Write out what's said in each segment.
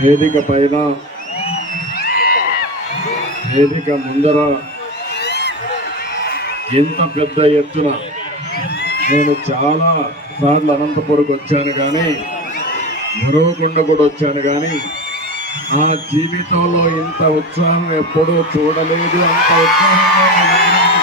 వేదిక పైన వేదిక ముందర ఎంత పెద్ద ఎత్తున నేను చాలా సార్లు అనంతపురంకి వచ్చాను, కానీ ఉరవకొండ కూడా వచ్చాను, కానీ ఆ జీవితంలో ఇంత ఉత్సాహం ఎప్పుడూ చూడలేదు. అంత ఉత్సాహంగా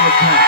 వచ్చాను.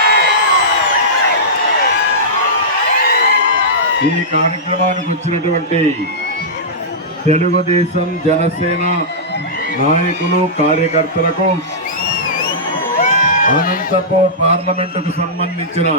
ఈ కార్యక్రమానికి వచ్చినటువంటి తెలుగుదేశం జనసేన నాయకులు కార్యకర్తలకు, అనంతపూర్ పార్లమెంటుకు సంబంధించిన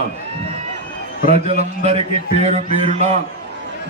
ప్రజలందరికీ పేరు పేరున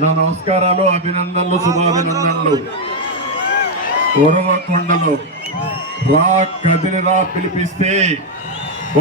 నా నమస్కారాలు, అభినందనలు, శుభాభినందనలు. ఉరవకొండలో రా కదిలిరా పిలిపిస్తే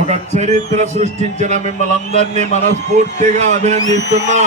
ఒక చరిత్ర సృష్టించిన మిమ్మల్ని అందరినీ మనస్ఫూర్తిగా అభినందిస్తున్నా,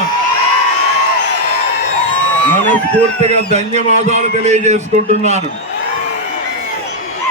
మనస్ఫూర్తిగా ధన్యవాదాలు తెలియజేసుకుంటున్నాను.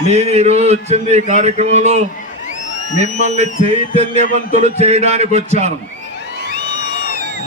నేను ఈరోజు వచ్చింది ఈ కార్యక్రమంలో మిమ్మల్ని చైతన్యవంతులు చేయడానికి వచ్చాను.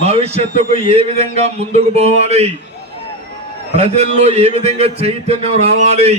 భవిష్యత్తుకు ఏ విధంగా ముందుకు పోవాలి, ప్రజల్లో ఏ విధంగా చైతన్యం రావాలి,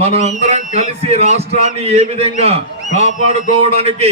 మనం అందరం కలిసి రాష్ట్రాన్ని ఏ విధంగా కాపాడుకోవడానికి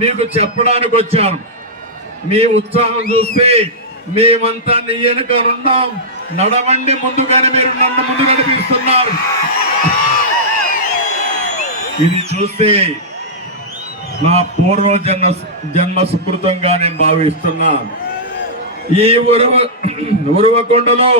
మీకు చెప్పడానికి వచ్చాను. మీ ఉత్సాహం చూస్తే మేమంతా నీ వెనుక ఉన్నాం, నడవండి ముందుగానే, మీరు నన్ను ముందు నడిపిస్తున్నారు. ఇది చూస్తే నా జన్మ సుకృతంగా నేను భావిస్తున్నా. ఈ ఉరవకొండలో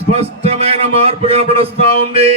స్పష్టమైన మార్పు కనపడుస్తా ఉంది.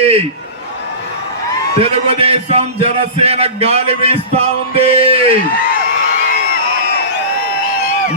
తెలుగుదేశం జనసేన గాలి వీస్తా ఉంది.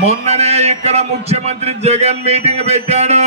మొన్ననే ఇక్కడ ముఖ్యమంత్రి జగన్ మీటింగ్ పెట్టాడు,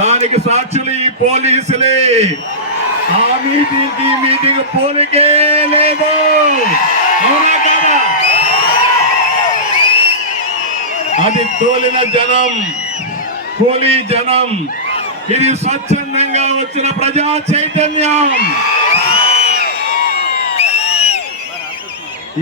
దానికి సాక్షులు ఈ పోలీసులే. ఆ మీటింగ్ పోలికే లేదు, అవునా కాదా? అది తోలిన జనం, కూలీ జనం. ఇది స్వచ్ఛందంగా వచ్చిన ప్రజా చైతన్యం.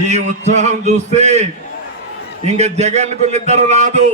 ఈ ఉత్సాహం చూస్తే ఇంకా జగన్ కు నిద్ర రాదు.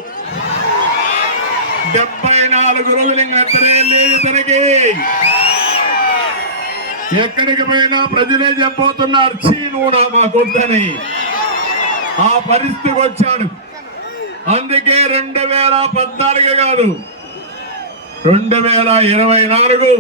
74 రోజులు ఇంకా నిద్రే లేదు తనకి. ఎక్కడికి పోయినా ప్రజలే చెప్పబోతున్నారు, చీ నువ్వు నా మాకొద్దని. ఆ పరిస్థితికి వచ్చాడు. అందుకే 2014 కాదు, 2024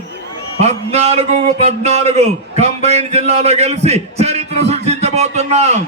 14 కంబైన్ జిల్లాలో గెలిచి చరిత్ర సృష్టించబోతున్నాం.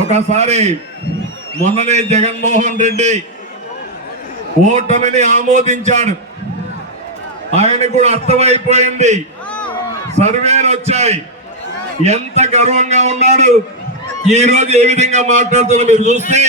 ఒకసారి మొన్ననే జగన్మోహన్ రెడ్డి ఓటమిని ఆమోదించాడు. ఆయన కూడా అర్థమైపోయింది, సర్వేలు వచ్చాయి, ఎంత గర్వంగా ఉన్నాడు. ఈ రోజు ఏ విధంగా మాట్లాడుతున్నా మీరు చూస్తే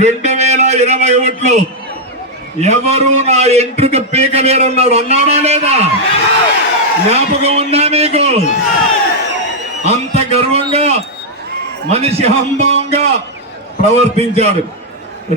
2021లో ఎవరు నా ఎంట్రుక పీక వేరన్నాడు అన్నాడా లేదా? జ్ఞాపకం ఉందా మీకు? అంత గర్వంగా మనిషి హంభంగా ప్రవర్తించాడు.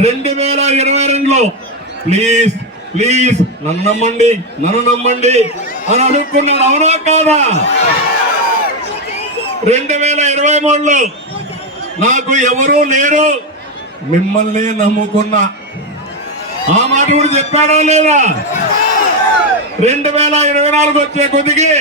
2022లో ప్లీజ్ నన్ను నమ్మండి అని అడుక్కున్నాడు, అవునా కాదా? 2023లో నాకు ఎవరూ లేరు, మిమ్మల్ని నమ్ముకున్నా, ఆ మాట కూడా చెప్పాడో లేదా? 2024 వచ్చే కొద్దికి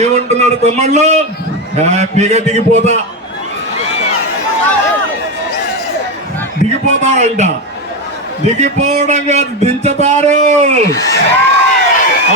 ఏమంటున్నాడు తమ్ముళ్ళు? హ్యాపీగా దిగిపోతాడంట. దిగిపోవడం కాదు, దించుతారు,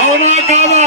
అవునా కాదా?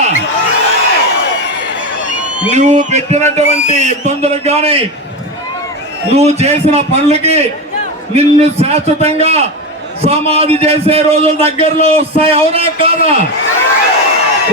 నువ్వు పెట్టినటువంటి ఇబ్బందులకు కానీ, నువ్వు చేసిన పనులకి నిన్ను శాశ్వతంగా సమాధి చేసే రోజులు దగ్గరలో వస్తాయి, అవునా కాదా?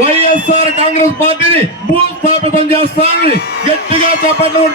వైఎస్ఆర్ కాంగ్రెస్ పార్టీని భూస్థాపితం చేస్తానని గట్టిగా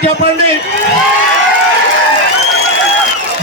చెప్పండి.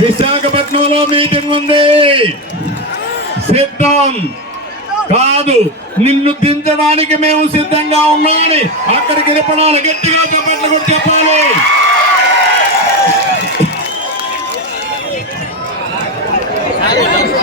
విశాఖపట్నంలో మీటింగ్ ఉంది, సిద్ధం కాదు, నిన్ను దించడానికి మేము సిద్ధంగా ఉన్నామని అక్కడికి నిలబడాలి, గట్టిగా చెప్పాలి.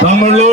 తమ్ముళ్ళు,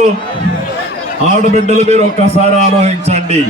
ఆడబిడ్డలు, మీరు ఒక్కసారి ఆలోచించండి.